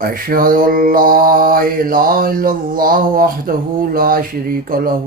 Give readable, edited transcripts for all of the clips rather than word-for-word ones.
أشهد أن لا إله إلا الله وحده لا شريك له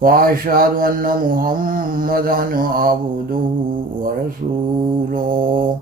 وأشهد أن محمدا عبده ورسوله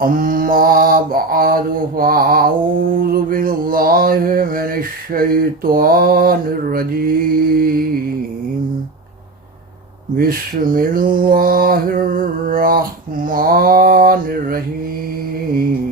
أما بعد فأعوذ بالله من الشيطان الرجيم بسم الله الرحمن الرحيم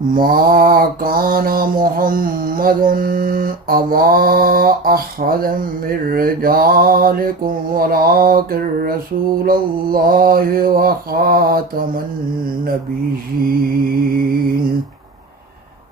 ما كان محمد أبا أحد من رجالكم ولكن رسول الله وخاتم النبيين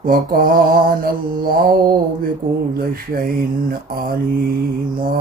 وكان الله بكل شيء عليما۔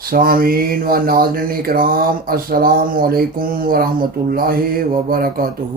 سامعین و ناظرین کرام، السلام علیکم ورحمۃ اللہ وبرکاتہ۔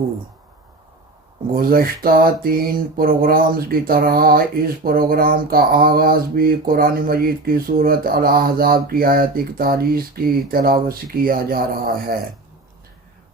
گزشتہ 3 پروگرامز کی طرح اس پروگرام کا آغاز بھی قرآن مجید کی سورۃ الاحزاب کی آیت 41 کی تلاوت سے کیا جا رہا ہے۔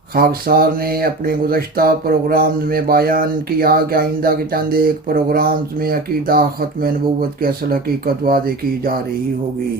خاکسار نے اپنے گزشتہ پروگرامز میں بیان کیا کہ آئندہ کے چند ایک پروگرامز میں عقیدہ ختم نبوت کی اصل حقیقت واضح کی جا رہی ہوگی،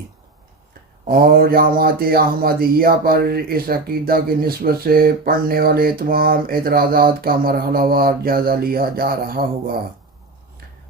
اور جماعت احمدیہ پر اس عقیدہ کی نسبت سے پڑھنے والے تمام اعتراضات کا مرحلہ وار جائزہ لیا جا رہا ہوگا۔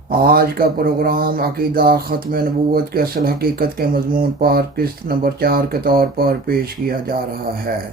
آج کا پروگرام عقیدہ ختم نبوت کے اصل حقیقت کے مضمون پر قسط نمبر 4 کے طور پر پیش کیا جا رہا ہے۔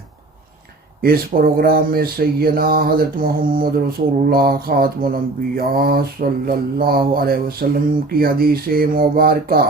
اس پروگرام میں سیدنا حضرت محمد رسول اللہ خاتم الانبیاء صلی اللہ علیہ وسلم کی حدیث مبارکہ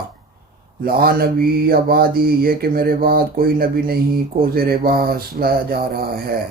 لا نبی آبادی، یہ کہ میرے بعد کوئی نبی نہیں، کو زیر بحث لایا جا رہا ہے۔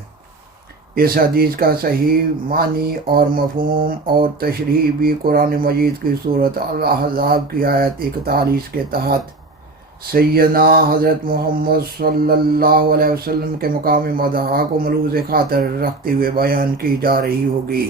اس حدیث کا صحیح معنی اور مفہوم اور تشریح بھی قرآن مجید کی سورۃ الاحزاب کی آیت 41 کے تحت سیدنا حضرت محمد صلی اللہ علیہ وسلم کے مقام مدح کو ملحوظ خاطر رکھتے ہوئے بیان کی جا رہی ہوگی۔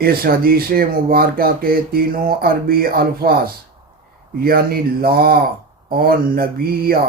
اس حدیث مبارکہ کے تینوں عربی الفاظ یعنی لا اور نبیہ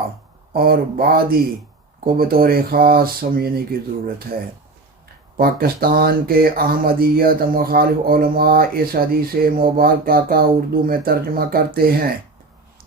اور بعدی کو بطور خاص سمجھنے کی ضرورت ہے۔ پاکستان کے احمدیت مخالف علماء اس حدیث مبارکہ کا اردو میں ترجمہ کرتے ہیں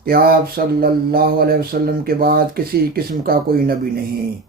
کہ آپ صلی اللہ علیہ وسلم کے بعد کسی قسم کا کوئی نبی نہیں،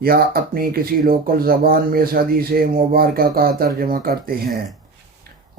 یا اپنی کسی لوکل زبان میں اس حدیث مبارکہ کا ترجمہ کرتے ہیں،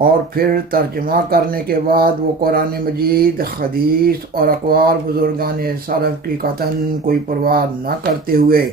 اور پھر ترجمہ کرنے کے بعد وہ قرآن مجید، حدیث اور اقوال بزرگان سلف کی قطعاً کوئی پرواہ نہ کرتے ہوئے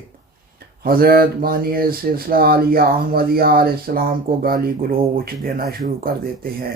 حضرت بانی سلسلہ عالیہ احمدیہ علیہ السلام کو گالی گلوچ دینا شروع کر دیتے ہیں۔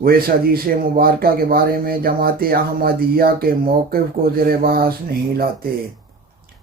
وہ اس حدیث مبارکہ کے بارے میں جماعت احمدیہ کے موقف کو زیر بحث نہیں لاتے۔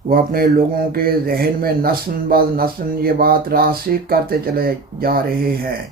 وہ اپنے لوگوں کے ذہن میں نسل بعد نسل یہ بات راسخ کرتے چلے جا رہے ہیں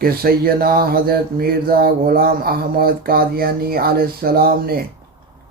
کہ سیدنا حضرت مرزا غلام احمد قادیانی علیہ السلام نے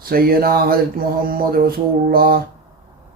سیدنا حضرت محمد رسول اللہ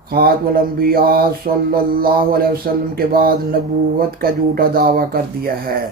خاتم الانبیاء صلی اللہ علیہ وسلم کے بعد نبوت کا جھوٹا دعویٰ کر دیا ہے۔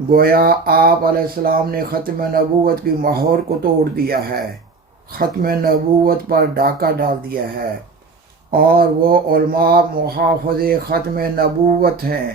گویا آپ علیہ السلام نے ختم نبوت کی مہر کو توڑ دیا ہے، ختم نبوت پر ڈاکہ ڈال دیا ہے، اور وہ علماء محافظ ختم نبوت ہیں،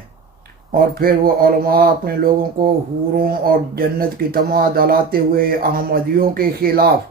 اور پھر وہ علماء اپنے لوگوں کو حوروں اور جنت کی طمع دلاتے ہوئے احمدیوں کے خلاف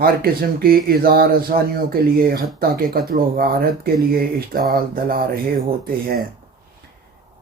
ہر قسم کی ایذا رسانیوں کے لیے، حتیٰ کہ قتل و غارت کے لیے اشتعال دلا رہے ہوتے ہیں،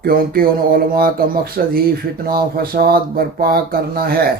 کیونکہ ان علماء کا مقصد ہی فتنہ و فساد برپا کرنا ہے۔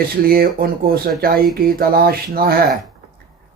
اس لیے ان کو سچائی کی تلاش نہ ہے،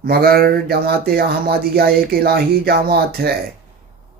مگر جماعت احمدیہ ایک الہی جماعت ہے،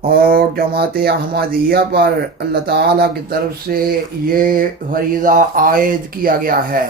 اور جماعت احمدیہ پر اللہ تعالیٰ کی طرف سے یہ فریضہ عائد کیا گیا ہے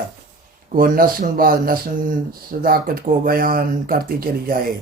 کہ وہ نسل بعد نسل صداقت کو بیان کرتی چلی جائے۔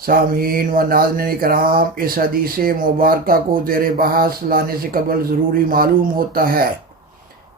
سامعین و ناظرین کرام، اس حدیث مبارکہ کو زیر بحث لانے سے قبل ضروری معلوم ہوتا ہے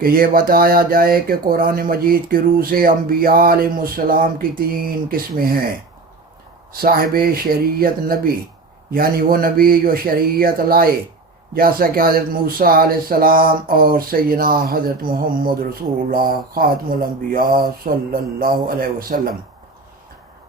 کہ یہ بتایا جائے کہ قرآن مجید کی روح سے انبیاء علیہ السلام کی 3 قسمیں ہیں۔ صاحب شریعت نبی، یعنی وہ نبی جو شریعت لائے، جیسا کہ حضرت موسیٰ علیہ السلام اور سیدنا حضرت محمد رسول اللہ خاتم الانبیاء صلی اللہ علیہ وسلم۔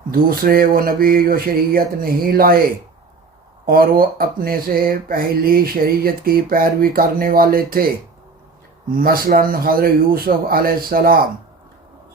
دوسرے وہ نبی جو شریعت نہیں لائے، اور وہ اپنے سے پہلی شریعت کی پیروی کرنے والے تھے، مثلاً حضرت یوسف علیہ السلام،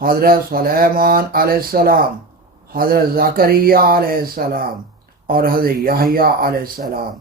حضرت سلیمان علیہ السلام، حضرت زکریا علیہ السلام اور حضرت یحییٰ علیہ السلام۔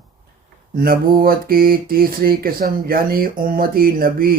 نبوت کی تیسری قسم یعنی امتی نبی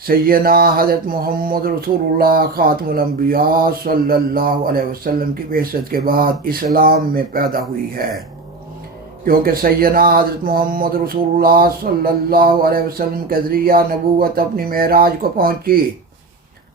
سیدنا حضرت محمد رسول اللہ خاتم الانبیاء صلی اللہ علیہ وسلم کی بعثت کے بعد اسلام میں پیدا ہوئی ہے، کیونکہ سیدنا حضرت محمد رسول اللہ صلی اللہ علیہ وسلم کے ذریعہ نبوت اپنی معراج کو پہنچی،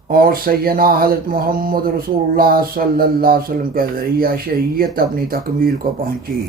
اور سیدنا حضرت محمد رسول اللہ صلی اللہ علیہ وسلم کے ذریعہ شریعت اپنی تکمیل کو پہنچی۔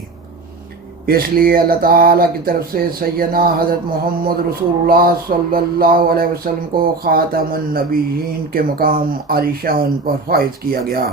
اس لیے اللہ تعالیٰ کی طرف سے سیدنا حضرت محمد رسول اللہ صلی اللہ علیہ وسلم کو خاتم النبیین کے مقام عالی شان پر فائز کیا گیا،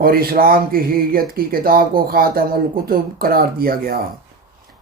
اور اسلام کی شریعت کی کتاب کو خاتم الکتب قرار دیا گیا۔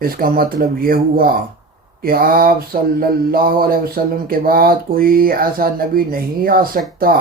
اس کا مطلب یہ ہوا کہ آپ صلی اللہ علیہ وسلم کے بعد کوئی ایسا نبی نہیں آ سکتا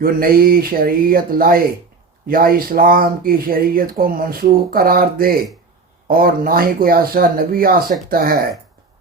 جو نئی شریعت لائے یا اسلام کی شریعت کو منسوخ قرار دے، اور نہ ہی کوئی ایسا نبی آ سکتا ہے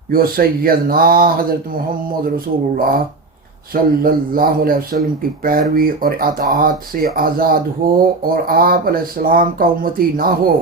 جو سیدنا حضرت محمد رسول اللہ صلی اللہ علیہ وسلم کی پیروی اور اطاعت سے آزاد ہو اور آپ علیہ السلام کا امتی نہ ہو،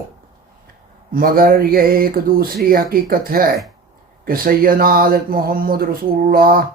مگر یہ ایک دوسری حقیقت ہے کہ سیدنا حضرت محمد رسول اللہ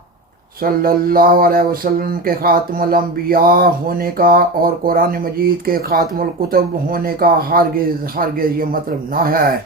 صلی اللہ علیہ وسلم کے خاتم الانبیاء ہونے کا اور قرآن مجید کے خاتم الکتب ہونے کا ہرگز یہ مطلب نہ ہے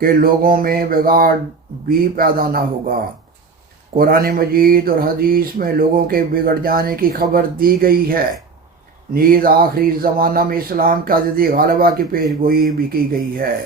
کہ لوگوں میں بگاڑ بھی پیدا نہ ہوگا۔ قرآن مجید اور حدیث میں لوگوں کے بگڑ جانے کی خبر دی گئی ہے، نیز آخری زمانہ میں اسلام کا جدی غلبہ کی پیش گوئی بھی کی گئی ہے،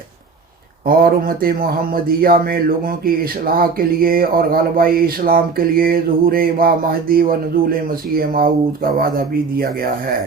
اور امت محمدیہ میں لوگوں کی اصلاح کے لیے اور غلبہ اسلام کے لیے ظہور امام مہدی و نزول مسیح موعود کا وعدہ بھی دیا گیا ہے،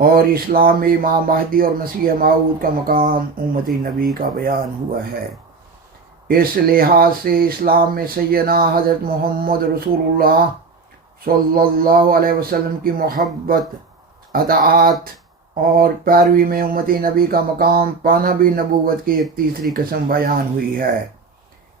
اور اسلام میں امام مہدی اور مسیح موعود کا مقام امتی نبی کا بیان ہوا ہے۔ اس لحاظ سے اسلام میں سیدنا حضرت محمد رسول اللہ صلی اللہ علیہ وسلم کی محبت، اطاعت اور پیروی میں امتی نبی کا مقام پانا بھی نبوت کی ایک تیسری قسم بیان ہوئی ہے۔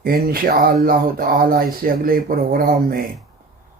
انشاءاللہ تعالی اس سے اگلے پروگرام میں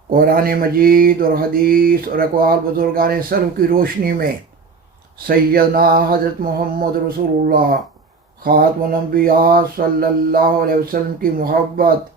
قرآن مجید اور حدیث اور اقوال بزرگان سلف کی روشنی میں سیدنا حضرت محمد رسول اللہ خاتم الانبیاء صلی اللہ علیہ وسلم کی محبت،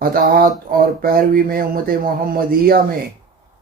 اطاعت اور پیروی میں امت محمدیہ میں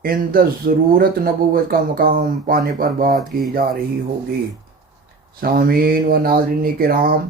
عند ضرورت نبوت کا مقام پانے پر بات کی جا رہی ہوگی۔ سامعین و ناظرین کرام،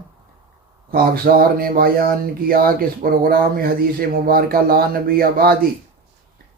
خاکسار نے بیان کیا کہ اس پروگرام میں حدیث مبارکہ لا نبی بعدی،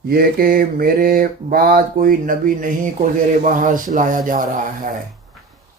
یہ کہ میرے بعد کوئی نبی نہیں کو زیر بحث لایا جا رہا ہے،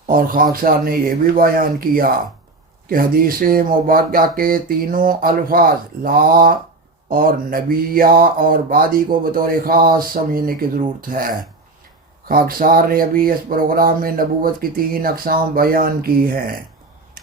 اور خاکسار نے یہ بھی بیان کیا کہ حدیث مبارکہ کے تینوں الفاظ لا اور نبیہ اور بعدی کو بطور خاص سمجھنے کی ضرورت ہے۔ خاکسار نے ابھی اس پروگرام میں نبوت کی 3 اقسام بیان کی ہیں۔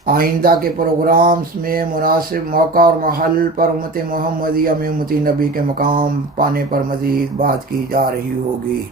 آئندہ کے پروگرامز میں مناسب موقع اور محل پر امت محمدیہ میں امتی نبی کے مقام پانے پر مزید بات کی جا رہی ہوگی۔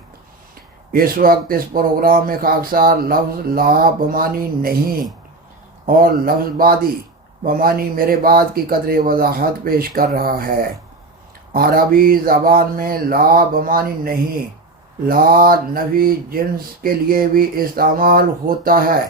اس وقت اس پروگرام میں خاکسار لفظ لا بمانی نہیں اور لفظ بعدی بمانی میرے بعد کی قدر وضاحت پیش کر رہا ہے۔ عربی زبان میں لا بمانی نہیں، لا نفی جنس کے لیے بھی استعمال ہوتا ہے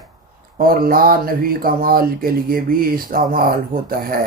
اور لا نفی کمال کے لیے بھی استعمال ہوتا ہے،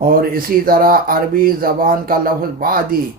اور اسی طرح عربی زبان کا لفظ بعدی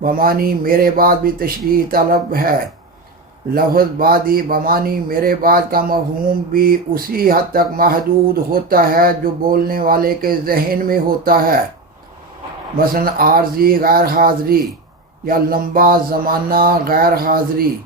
بمانی میرے بعد بھی تشریح طلب ہے۔ لفظ بعدی بمانی میرے بعد کا مفہوم بھی اسی حد تک محدود ہوتا ہے جو بولنے والے کے ذہن میں ہوتا ہے، مثلا عارضی غیر حاضری یا لمبا زمانہ غیر حاضری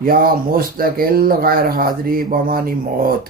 یا مستقل غیر حاضری بمانی موت۔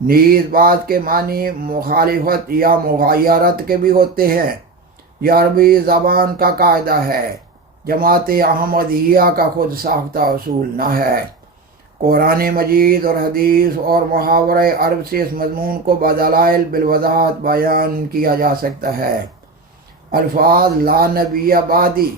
نیز بعد کے معنی مخالفت یا مغایرت کے بھی ہوتے ہیں۔ یہ عربی زبان کا قاعدہ ہے، جماعت احمدیہ کا خود ساختہ اصول نہ ہے۔ قرآن مجید اور حدیث اور محاورہ عرب سے اس مضمون کو بدلائل بالوضاحت بیان کیا جا سکتا ہے۔ الفاظ لا نبی بعدی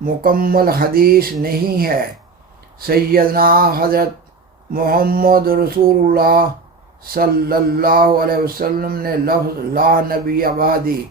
مکمل حدیث نہیں ہے۔ سیدنا حضرت محمد رسول اللہ صلی اللہ علیہ وسلم نے لفظ لا نبی بعدی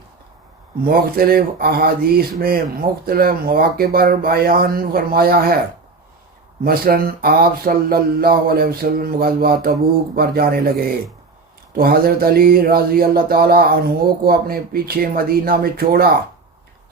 مختلف احادیث میں مختلف مواقع پر بیان فرمایا ہے۔ مثلا آپ صلی اللہ علیہ وسلم غزوہ تبوک پر جانے لگے تو حضرت علی رضی اللہ تعالیٰ عنہ کو اپنے پیچھے مدینہ میں چھوڑا۔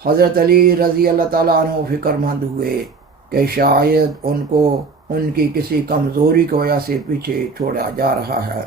حضرت علی رضی اللہ تعالیٰ عنہ فکر مند ہوئے کہ شاید ان کو ان کی کسی کمزوری کی وجہ سے پیچھے چھوڑا جا رہا ہے۔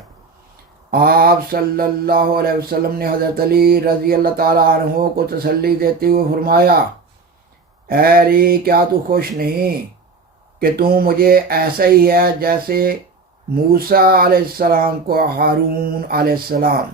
آپ صلی اللہ علیہ وسلم نے حضرت علی رضی اللہ تعالیٰ عنہ کو تسلی دیتے ہوئے فرمایا، اے علی، کیا تو خوش نہیں کہ تو مجھے ایسا ہی ہے جیسے موسیٰ علیہ السلام کو ہارون علیہ السلام،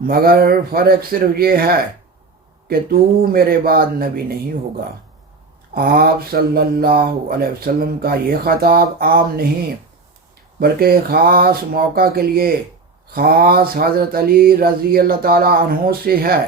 مگر فرق صرف یہ ہے کہ تو میرے بعد نبی نہیں ہوگا۔ آپ صلی اللہ علیہ وسلم کا یہ خطاب عام نہیں بلکہ خاص موقع کے لیے خاص حضرت علی رضی اللہ تعالیٰ عنہ سے ہے،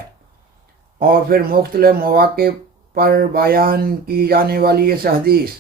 اور پھر مختلف مواقع پر بیان کی جانے والی اس حدیث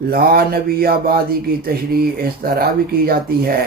لا نبی بعدی کی تشریح اس طرح بھی کی جاتی ہے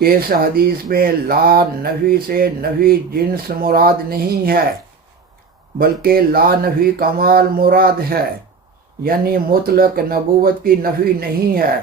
کہ اس حدیث میں لا نفی سے نفی جنس مراد نہیں ہے بلکہ لا نفی کمال مراد ہے، یعنی مطلق نبوت کی نفی نہیں ہے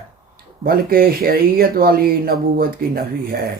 بلکہ شریعت والی نبوت کی نفی ہے۔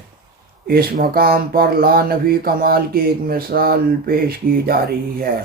اس مقام پر لا نفی کمال کی ایک مثال پیش کی جا رہی ہے۔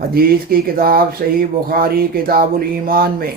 حدیث کی کتاب صحیح بخاری کتاب الایمان میں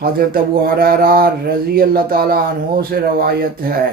حضرت ابو ہریرہ رضی اللہ تعالیٰ عنہ سے روایت ہے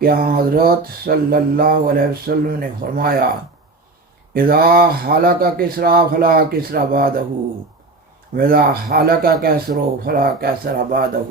کہ حضرت صلی اللہ علیہ وسلم نے فرمایا، اذا حلق کسریٰ فلا کسریٰ بعدہ واذا حلق کیسر فلا کیسر بعدہ،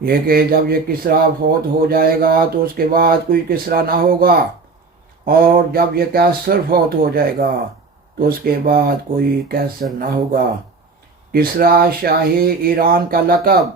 یہ کہ جب یہ کسریٰ فوت ہو جائے گا تو اس کے بعد کوئی کسریٰ نہ ہوگا، اور جب یہ کیسر فوت ہو جائے گا تو اس کے بعد کوئی کیسر نہ ہوگا۔ کسریٰ شاہ ایران کا لقب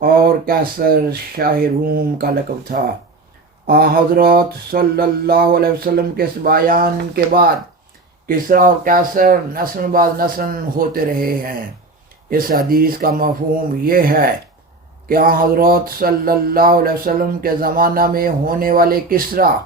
اور کیسر شاہ روم کا لقب تھا۔ حضرت صلی اللہ علیہ وسلم کے اس بیان کے بعد کسریٰ اور کیسر نسل بعد نسل ہوتے رہے ہیں۔ اس حدیث کا مفہوم یہ ہے کہ حضرت صلی اللہ علیہ وسلم کے زمانہ میں ہونے والے کسریٰ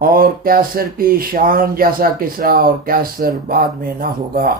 اور کیسر کی شان جیسا کسریٰ اور کیسر بعد میں نہ ہوگا۔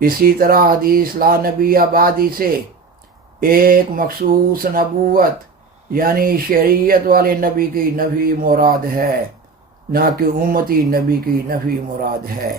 اسی طرح حدیث لا نبی بعدی سے ایک مخصوص نبوت یعنی شریعت والے نبی کی نفی مراد ہے، نہ کہ امتی نبی کی نفی مراد ہے،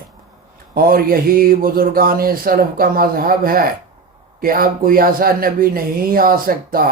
اور یہی بزرگان سلف کا مذہب ہے کہ اب کوئی ایسا نبی نہیں آ سکتا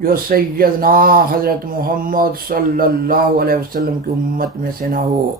جو سیدنا حضرت محمد صلی اللہ علیہ وسلم کی امت میں سے نہ ہو،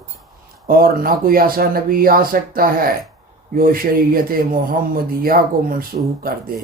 اور نہ کوئی ایسا نبی آ سکتا ہے جو شریعت محمدیہ کو منسوخ کر دے۔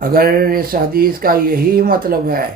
اگر اس حدیث کا یہی مطلب ہے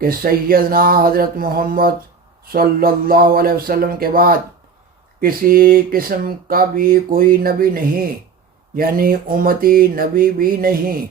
کہ سیدنا حضرت محمد صلی اللہ علیہ وسلم کے بعد کسی قسم کا بھی کوئی نبی نہیں، یعنی امتی نبی بھی نہیں،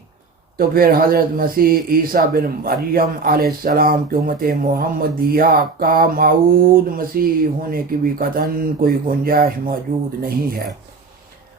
تو پھر حضرت مسیح عیسیٰ بن مریم علیہ السلام کی امت محمدیہ کا موعود مسیح ہونے کی بھی قطعاً کوئی گنجائش موجود نہیں ہے۔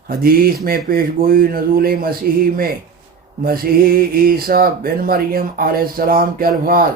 حدیث میں پیش گوئی نزول مسیحی میں مسیحی عیسیٰ بن مریم علیہ السلام کے الفاظ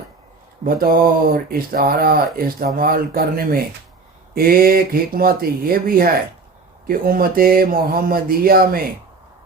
بطور استعارہ استعمال کرنے میں ایک حکمت یہ بھی ہے کہ امت محمدیہ میں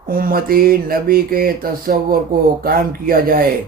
امتی نبی کے تصور کو قائم کیا جائے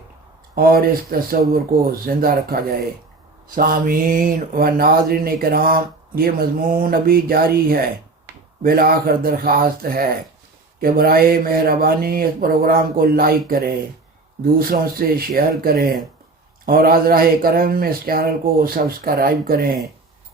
اور اس تصور کو زندہ رکھا جائے۔ سامعین و ناظرین کرام، یہ مضمون ابھی جاری ہے۔ بالآخر درخواست ہے کہ برائے مہربانی اس پروگرام کو لائک کریں، دوسروں سے شیئر کریں، اور از راہ کرم اس چینل کو سبسکرائب کریں۔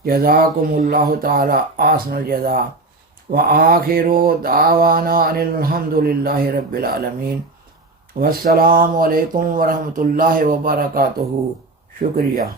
جزاکم اللہ تعالی احسن الجزاء، وآخر دعوانا ان الحمد للہ رب العالمین، والسلام علیکم ورحمۃ اللہ وبرکاتہ۔ شکریہ۔